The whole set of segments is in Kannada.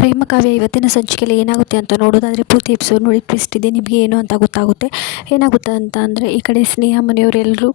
ಪ್ರೇಮ ಕಾವ್ಯ ಇವತ್ತಿನ ಸಂಚಿಕೆಯಲ್ಲಿ ಏನಾಗುತ್ತೆ ಅಂತ ನೋಡೋದಾದರೆ ಪೂರ್ತಿ ಎಪಿಸೋಡ್ ನೋಡಿ ಟ್ವಿಸ್ಟ್ ಇದೆ, ನಿಮಗೆ ಏನು ಅಂತ ಗೊತ್ತಾಗುತ್ತೆ. ಏನಾಗುತ್ತೆ ಅಂತ ಅಂದರೆ ಈ ಕಡೆ ಸ್ನೇಹ ಮನೆಯವರೆಲ್ಲರೂ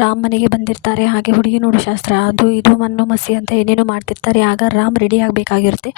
ರಾಮ್ ಮನೆಗೆ ಬಂದಿರ್ತಾರೆ. ಹಾಗೆ ಹುಡುಗಿ ನೋಡೋ ಶಾಸ್ತ್ರ ಅದು ಇದು ಮಣ್ಣು ಮಸಿ ಅಂತ ಏನೇನೋ ಮಾಡ್ತಿರ್ತಾರೆ. ಆಗ ರಾಮ್ ರೆಡಿ ಆಗಬೇಕಾಗಿರುತ್ತೆ.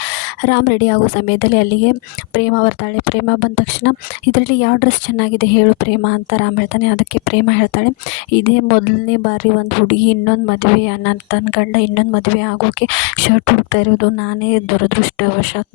ರಾಮ್ ರೆಡಿ ಆಗೋ ಸಮಯದಲ್ಲಿ ಅಲ್ಲಿಗೆ ಪ್ರೇಮ ಬರ್ತಾಳೆ. ಪ್ರೇಮ ಬಂದ ತಕ್ಷಣ ಇದರಲ್ಲಿ ಯಾವ ಡ್ರೆಸ್ ಚೆನ್ನಾಗಿದೆ ಹೇಳು ಪ್ರೇಮ ಅಂತ ರಾಮ್ ಹೇಳ್ತಾನೆ. ಅದಕ್ಕೆ ಪ್ರೇಮ ಹೇಳ್ತಾಳೆ, ಇದೇ ಮೊದಲನೇ ಬಾರಿ ಒಂದು ಹುಡುಗಿ ಇನ್ನೊಂದು ಮದುವೆ ತನ್ನ ಗಂಡ ಇನ್ನೊಂದು ಮದುವೆ ಆಗೋಕ್ಕೆ ಶರ್ಟ್ ಹುಡುಕ್ತಾ ಇರೋದು. ನಾನೇ ದುರದೃಷ್ಟವಶಾತ್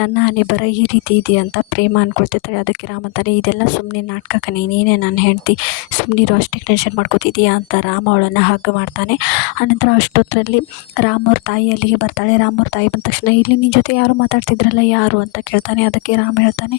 ನನ್ನ ಹಣೆ ಬರ ಈ ರೀತಿ ಇದೆ ಅಂತ ಪ್ರೇಮ ಅಂದ್ಕೊಳ್ತಿರ್ತಾಳೆ. ಅದಕ್ಕೆ ರಾಮ್ ಅಂತಾನೆ, ಇದೆಲ್ಲ ಸುಮ್ಮನೆ ನಾಟಕ ಕಣೆ, ನೀನೇ ನನ್ನ ಹೆಂಡತಿ, ಸುಮ್ಮನಿರು, ಅಷ್ಟೇ ಟೆನ್ಷನ್ ಮಾಡ್ಕೋತಿದ್ದೀಯಾ ಅಂತ ರಾಮ್ ಅವಳನ್ನು ಹಗ್ ಮಾಡ್ತಾನೆ. ಆನಂತರ ಅಷ್ಟೊತ್ತರಲ್ಲಿ ರಾಮ್ ಅವ್ರ ತಾಯಿ ಅಲ್ಲಿಗೆ ಬರ್ತಾಳೆ. ರಾಮ್ ಅವ್ರ ತಾಯಿ ಬಂದ ತಕ್ಷಣ, ಇಲ್ಲಿ ನಿನ್ನ ಜೊತೆ ಯಾರು ಮಾತಾಡ್ತಿದ್ರಲ್ಲ ಯಾರು ಅಂತ ಕೇಳ್ತಾನೆ. ಅದಕ್ಕೆ ರಾಮ್ ಹೇಳ್ತಾನೆ,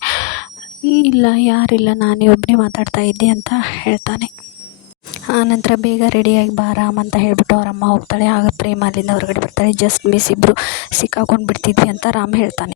ಇಲ್ಲ ಯಾರಿಲ್ಲ, ನಾನೇ ಒಬ್ಬನೇ ಮಾತಾಡ್ತಾ ಇದ್ದೆ ಅಂತ ಹೇಳ್ತಾನೆ. ಆನಂತರ ಬೇಗ ರೆಡಿಯಾಗಿ ಬಾ ರಾಮ್ ಅಂತ ಹೇಳ್ಬಿಟ್ಟು ಅವ್ರ ಅಮ್ಮ ಹೋಗ್ತಾಳೆ. ಆಗ ಪ್ರೇಮ ಅಲ್ಲಿಂದ ಹೊರಗಡೆ ಬರ್ತಾಳೆ. ಜಸ್ಟ್ ಮಿಸ್ ಇಬ್ಬರು ಸಿಕ್ಕಾಕೊಂಡು ಬಿಡ್ತಿದ್ವಿ ಅಂತ ರಾಮ್ ಹೇಳ್ತಾನೆ.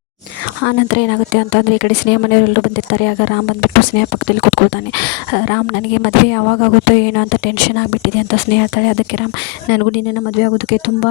ಆನಂತರ ಏನಾಗುತ್ತೆ ಅಂತಂದರೆ ಈ ಕಡೆ ಸ್ನೇಹ ಮನೆಯವರೆಲ್ಲರೂ ಬಂದಿರ್ತಾರೆ. ಆಗ ರಾಮ್ ಬಂದುಬಿಟ್ಟು ಸ್ನೇಹ ಪಕ್ಕದಲ್ಲಿ ಕೂತ್ಕೊಳ್ತಾನೆ. ರಾಮ್, ನನಗೆ ಮದುವೆ ಯಾವಾಗ ಆಗುತ್ತೋ ಏನೋ ಅಂತ ಟೆನ್ಷನ್ ಆಗಿಬಿಟ್ಟಿದೆ ಅಂತ ಸ್ನೇಹ ಹೇಳ್ತಾಳೆ. ಅದಕ್ಕೆ ರಾಮ್, ನನಗೂ ನಿನ್ನನ್ನು ಮದುವೆ ಆಗೋದಕ್ಕೆ ತುಂಬ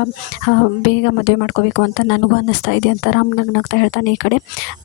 ಬೇಗ ಮದುವೆ ಮಾಡ್ಕೋಬೇಕು ಅಂತ ನನಗೂ ಅನ್ನಿಸ್ತಾ ಇದೆ ಅಂತ ರಾಮ್ ನಗ್ತಾ ಹೇಳ್ತಾನೆ. ಈ ಕಡೆ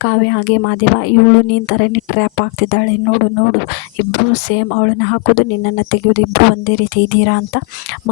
ಕಾವ್ಯ ಹಾಗೆ ಮಾದೇವ, ಇವಳು ನೀನು ಥರನೇ ಟ್ರ್ಯಾಪ್ ಆಗ್ತಿದ್ದಾಳೆ, ನೋಡು ನೋಡು ಇಬ್ಬರು ಸೇಮ್, ಅವಳನ್ನು ಹಾಕೋದು ನಿನ್ನನ್ನು ತೆಗೆಯೋದು ಇಬ್ಬರು ಒಂದೇ ರೀತಿ ಇದ್ದೀರಾ ಅಂತ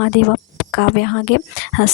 ಮಾದೇವ ಕಾವ್ಯ ಹಾಗೆ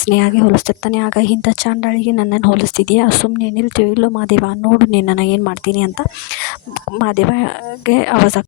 ಸ್ನೇಹಾಗೆ ಹೋಲಿಸ್ತಿರ್ತಾನೆ. ಆಗ ಇಂಥ ಚಾಂಡಾಳಿಗೆ ನನ್ನನ್ನು ಹೋಲಿಸ್ತಿದೆಯಾ, ಸುಮ್ಮನೆ ನಿಲ್ತೀಯೋ ಇಲ್ಲೋ ಮಾದೇವ, ನೋಡು ನಿನ್ನನ್ನು ಏನು ಮಾಡ್ತೀನಿ ಅಂತ ಮಾದೇವಗೆ ಆವಾಜ್